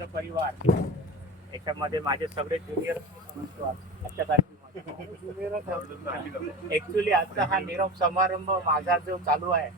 मित्र परिवार याच्यामध्ये माझे सगळे ज्युनियर समजतो आजच्या तारखेमध्ये. ऍक्च्युली आजचा हा निरोप समारंभ माझा जो चालू आहे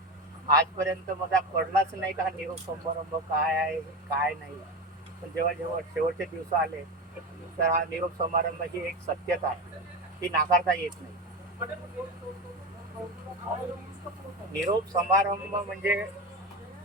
आजपर्यंत मला कळलाच नाही का हा निरोप समारंभ काय आहे काय नाही. पण जेव्हा जेव्हा शेवटचे दिवस आले तर हा निरोप समारंभ ही एक सत्यता आहे, ती नाकारता येत नाही. निरोप समारंभ म्हणजे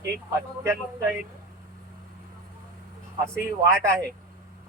एक अत्यंत एक अशी वाट आहे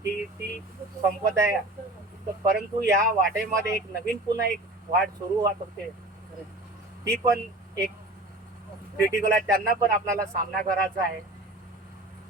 की ती संपत आहे, परंतु या वाटेमध्ये एक नवीन पुन्हा एक वाट सुरू होते. ती पण एक क्रिटिकल आहे, त्यांना पण आपल्याला सामना करायचा आहे.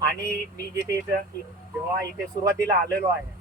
आणि मी जिथे जेव्हा इथे सुरुवातीला आलेलो आहे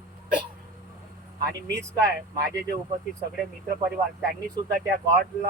आणि मीच काय माझे जे उपस्थित सगळे मित्र परिवार त्यांनी सुद्धा त्या गॉडला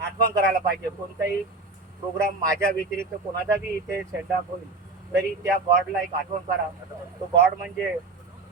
आठवण करायला पाहिजे. कोणताही प्रोग्राम माझ्या व्यतिरिक्त कोणाचा बी इथे सेटअप होईल तरी त्या गॉडला एक आठवण करा. तो गॉड म्हणजे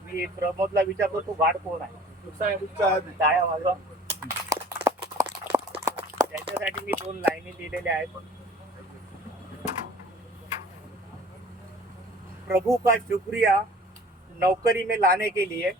मी प्रमोदला विचारतो तो गॉड कोण आहे. टाळ्या वाजवा. त्याच्यासाठी मी 2 लाईनी लिहिलेल्या आहेत. प्रभु का शुक्रिया नौकरी में लाने के लिए,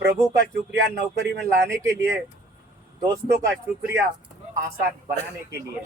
प्रभु का शुक्रिया नौकरी में लाने के लिए, दोस्तों का शुक्रिया आसान बनाने के लिए,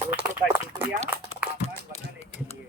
दोस्तों का शुक्रिया आसान बनाने के लिए।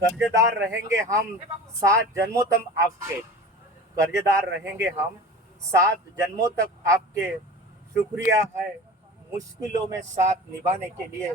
कर्जदार रहेंगे हम 7 जन्मों तक आपके, कर्जदार रहेंगे हम 7 जन्मों तक आपके, शुक्रिया है मुश्किलों में साथ निभाने के लिए,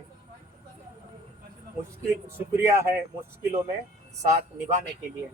शुक्रिया है मुश्किलों में साथ निभाने के लिए।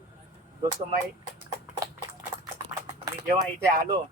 दोस्तों मी जेव्हा इथे आलो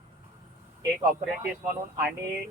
एक ऑपरेटिव्ह म्हणून आणि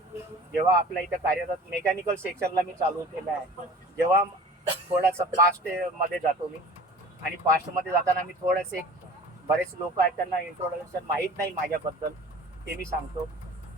जेव्हा आपल्या इथे कार्यरत मेकॅनिकल सेक्शनला मी चालू केलं आहे, जेव्हा थोडासा फास्ट मध्ये जातो मी आणि फास्टमध्ये जाताना मी थोडेसे बरेच लोक आहेत त्यांना इंट्रोडक्शन माहीत नाही माझ्याबद्दल, ते मी सांगतो.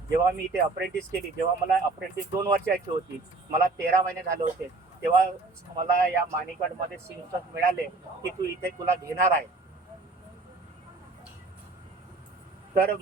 जेव्हा मी इथे अप्रेंटिस केली, जेव्हा मला अप्रेंटिस 2 वर्षाची होती, मला 13 महिने झाले होते, तेव्हा मला या माणिकडमध्ये सिन्सस मिळाले की तू इथे तुला घेणार आहे. तर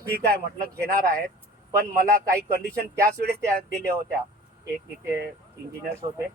ठीक आहे म्हटलं घेणार आहेत, पण मला काही कंडिशन त्याच वेळेस त्या दिल्या होत्या. एक इथे इंजिनियर्स होते,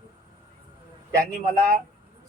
त्यांनी मला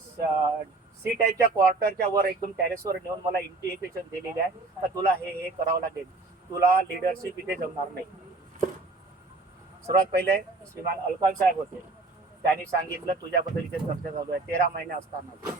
सी टाईपच्या क्वार्टरच्या वर एकदम टेरेसवर नेऊन मला इंडिकेशन दिलेली आहे तर तुला हे करावं लागेल, तुला लिडरशिप इथे जमणार नाही. सर्वात पहिले श्रीमान अलकान साहेब होते, त्यांनी सांगितलं तुझ्याबद्दल इथे चर्चा चालू आहे. 13 महिने असताना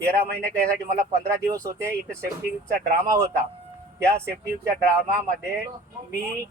13 महिने त्यासाठी मला 15 दिवस होते. इथे सेफ्टी वीकचा ड्रामा होता, त्या सेफ्टी वीकच्या ड्रामामध्ये मी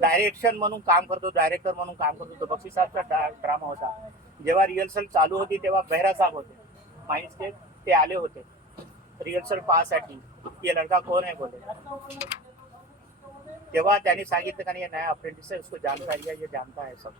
डायरेक्शन म्हणून काम करतो, डायरेक्टर म्हणून काम करत होतो. बक्षीसाचा ड्रामा होता. जेव्हा रिहर्सल चालू होती तेव्हा बेहरा साहेब होते माइंडचे, ते आले होते रिहर्सल पाहण्यासाठी. ये लड़का कौन है बोले, तेव्हा त्यांनी सांगितलं का नाही नया अप्रेंटिस है उसको जानकारी है, ये जानता है सब.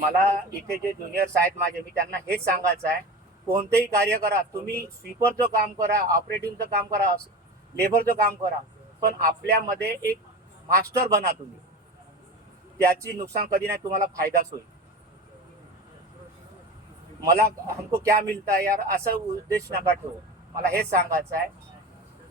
मला इथे जे ज्युनियर्स आहेत माझे, मी त्यांना हेच सांगायचं आहे, कोणतेही कार्य करा, तुम्ही स्वीपरचं काम करा, ऑपरेटिव्हचं काम करा, लेबरचं काम करा, पण आपल्यामध्ये एक मास्टर बना तुम्ही. त्याची नुकसान कधी नाही, तुम्हाला फायदाच होईल. मला हमको क्या मिळता है यार असं उद्देश नका ठेवू. मला हेच सांगायचं आहे,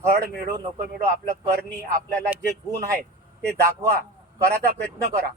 फळ मिळो नको मिळो, आपलं करणी आपल्याला जे गुण आहेत ते दाखवा, करायचा प्रयत्न करा,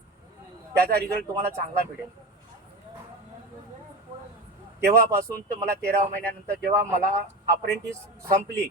त्याचा रिझल्ट तुम्हाला चांगला मिळेल. तेव्हापासून तर मला 13 महिन्यानंतर जेव्हा मला अप्रेंटिस संपली,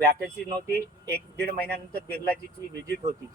वॅकन्सी नव्हती, 1-1.5 महिन्यानंतर बिर्लाची व्हिजिट होती,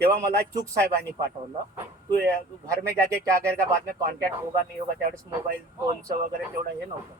तेव्हा मला चूक साहेबांनी पाठवलं, तू घर में जाके क्या करेगा, बाद में कॉन्टॅक्ट होगा नाही होगा. त्यावेळेस मोबाईल फोनचं वगैरे तेवढं हे नव्हतं.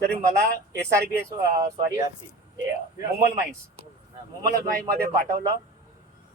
तरी मला SRBS सॉरी मुमल माइन्स मध्ये पाठवलं.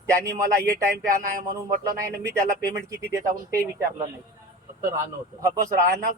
त्यांनी मला ये टाइम पे आना आहे म्हणून म्हटलं नाही, मी त्याला पेमेंट किती देता म्हणून ते विचारलं नाही, फक्त राहणं होतं. बस राहणं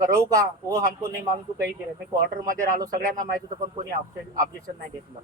राहू का वो हमको नाही मालूम, तू काही दिलं. मी क्वार्टर मध्ये राहिलो, सगळ्यांना माहित होतं, पण कोणी ऑब्जेक्शन नाही घेतलं.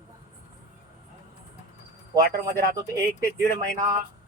क्वार्टर मध्ये राहतो 1 ते 1.5 महिना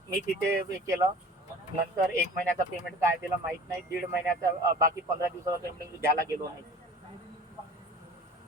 मी तिथे केलं. नंतर 1 महिन्याचा पेमेंट काय दिला माहित नाही, 1.5 महिन्याचा बाकी 15 दिवसाचा पेमेंट घ्यायला गेलो नाही.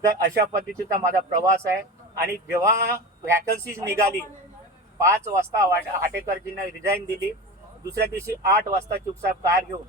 तर अशा पद्धतीचा माझा प्रवास आहे. आणि जेव्हा वॅकन्सीज निघाली, 5 वाजता हाटेकरजींना रिझाईन दिली, दुसऱ्या दिवशी 8 वाजता चुपचाप कार घेऊन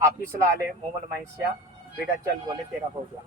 ऑफिसला आले मोमल माइन्सच्या. बेटा चल बोले तेरा हो गया,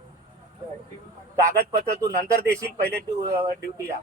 कागदपत्र तू नंतर देशील, पहिले ड्युटी या.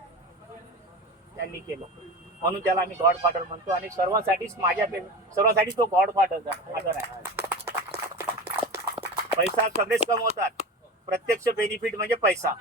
त्यांनी केलं, म्हणून त्याला आम्ही गॉडफादर म्हणतो. आणि सर्वांसाठीच सर्वांसाठी तो गॉडफादर आहे. पैसा सगळेच कमवतात, प्रत्यक्ष बेनिफिट म्हणजे पैसा.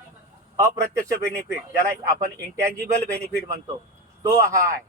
अप्रत्यक्ष बेनिफिट ज्याला आपण इंटँजिबल बेनिफिट म्हणतो तो हा आहे.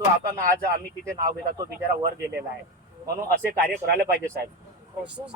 तो आपण आज आम्ही तिथे नाव घेता तो बिचारा वर गेलेला आहे. म्हणून असे कार्य करायला पाहिजे साहेब.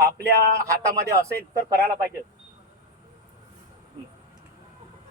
आपल्या हातामध्ये असेल तर करायला पाहिजे.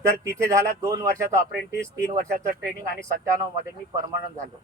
तर तिथे झाला 2 वर्षाचा अप्रेंटिस, 3 वर्षाचं ट्रेनिंग आणि 97 मध्ये मी परमनंट झालो.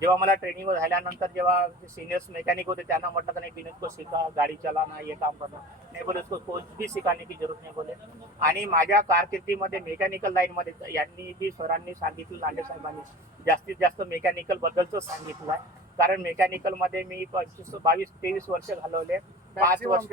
जेव्हा मला ट्रेनिंग झाल्यानंतर जेव्हा सिनियर्स मेकॅनिक होते त्यांना म्हटलं की नाही बिनेट को सिखा, गाडी चलाना, ये काम करना. नाही बोले उसको कुछ भी सिखाने की जरूरत नाही बोले. आणि माझ्या कारकिर्दीमध्ये मेकॅनिकल लाईनमध्ये यांनी बी सरांनी सांगितलं, लांडे साहेबांनी जास्तीत जास्त मेकॅनिकल बद्दलच सांगितलं आहे. कारण मेकॅनिकल मध्ये मी 22-23 वर्ष घालवले, 5 वर्ष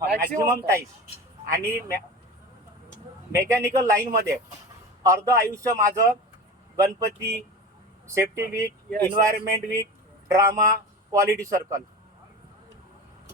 मॅक्झिमम टाईम. आणि मेकॅनिकल लाईन मध्ये अर्ध आयुष्य माझं Ganpati, safety week, environment week, drama, quality circle.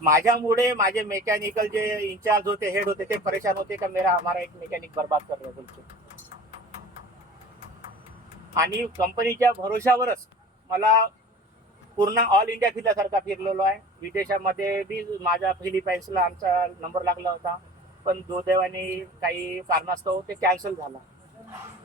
माझ्यामुळे माझे मेकॅनिकल जे इंचार्ज होते, हेड होते, ते परेशान होते का हमारा एक मेकॅनिक बर्बाद कर रहे बोलते. आणि कंपनीच्या भरोशावरच मला पूर्ण ऑल इंडिया फिरल्यासारखा फिरलेलो आहे. विदेशामध्ये बी माझा फिलिपाईन्सला आमचा नंबर लागला होता, पण दुर्दैवाने काही कारणास्तव ते कॅन्सल झाला.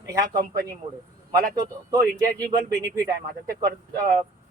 ह्या कंपनीमुळे मला तो इंटँजिबल बेनिफिट आहे माझा, ते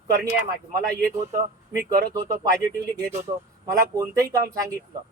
करणी आहे माझी. मला येत होतं, मी करत होतो, पॉझिटिव्हली घेत होतो. मला कोणतंही काम सांगितलं,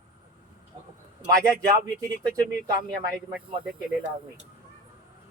माझ्या जॉब व्यतिरिक्तचे मी काम या मॅनेजमेंटमध्ये केलेलं आहे.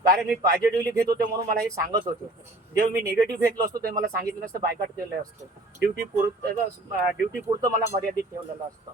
कारण मी पॉझिटिव्हली घेत होते म्हणून मला हे सांगत होते. जेव्हा मी निगेटिव्ह घेतलो असतो ते मला सांगितलं नसतं, बायकाट केलं असतं. ड्युटी पुरतं मला मर्यादित ठेवलेलं असतं.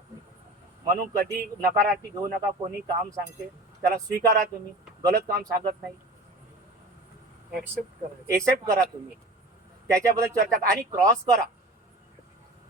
म्हणून कधी नकारार्थी घेऊ नका. कोणी काम सांगते त्याला स्वीकारा. तुम्ही गलत काम सांगत नाही, एक्सेप्ट करा. तुम्ही त्याच्याबद्दल चर्चा आणि क्रॉस करा.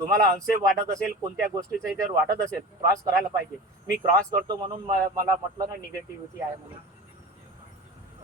तुम्हाला अनसेफ वाटत असेल, कोणत्या गोष्टीचं जर वाटत असेल, क्रॉस करायला पाहिजे. मी क्रॉस करतो म्हणून मला म्हटलं ना निगेटिव्हिटी आहे म्हणून.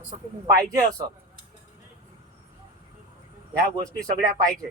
असं पाहिजे, असं ह्या गोष्टी सगळ्या पाहिजे.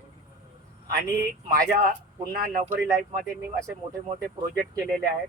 आणि माझ्या पुन्हा नोकरी लाईफमध्ये मी असे मोठे मोठे प्रोजेक्ट केलेले आहेत.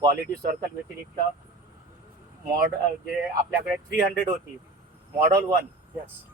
क्वालिटी सर्कल व्यतिरिक्त जे आपल्याकडे 300 होती मॉडेल 1,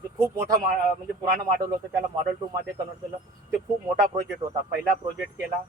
ते खूप मोठा म्हणजे पुराणं मॉडेल होतं, त्याला मॉडेल 2 मध्ये कन्वर्ट केलं. ते खूप मोठा प्रोजेक्ट होता. पहिला प्रोजेक्ट केला,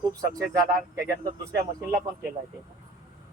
खूप सक्सेस झाला. त्याच्यानंतर दुसऱ्या मशीनला पण केला ते.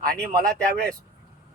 आणि मला त्यावेळेस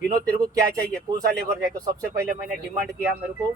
विनोद तेरे को क्या चाहिए, कौन सा लेबर चाहिए, तो सबसे पहले मैंने डिमांड किया मेरे को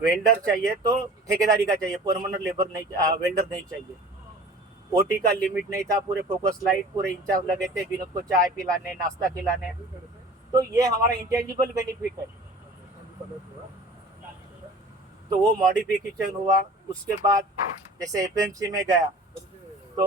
वेल्डर चाहिए, तो ठेकेदारी का चाहिए, परमानेंट लेबर नहीं, वेल्डर नहीं चाहिए. ओटी का लिमिट नहीं था, पूरे फोकस लाइट, पूरे इंचार्ज लगे थे विनोद को चाय पिलाने, नाश्ता खिलाने. तो ये हमारा इंटेंजिबल बेनिफिट है. तो वो मॉडिफिकेशन हुआ. उसके बाद जैसे एफएमसी में गया तो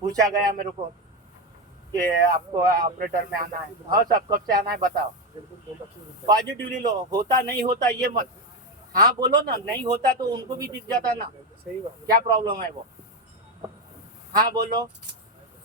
पूछा गया मेरे को कि आपको ऑपरेटर में आना है. हाँ साहब, कब से आना है बताओ. Positively low. होता नहीं होता ये मत, हाँ बोलो ना. नहीं होता तो उनको भी दिख जाता ना, क्या प्रॉब्लम है वो. हाँ बोलो.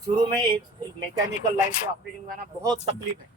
शुरू में एक मैकेनिकल लाइन से ऑपरेटिंग में आना बहुत तकलीफ है.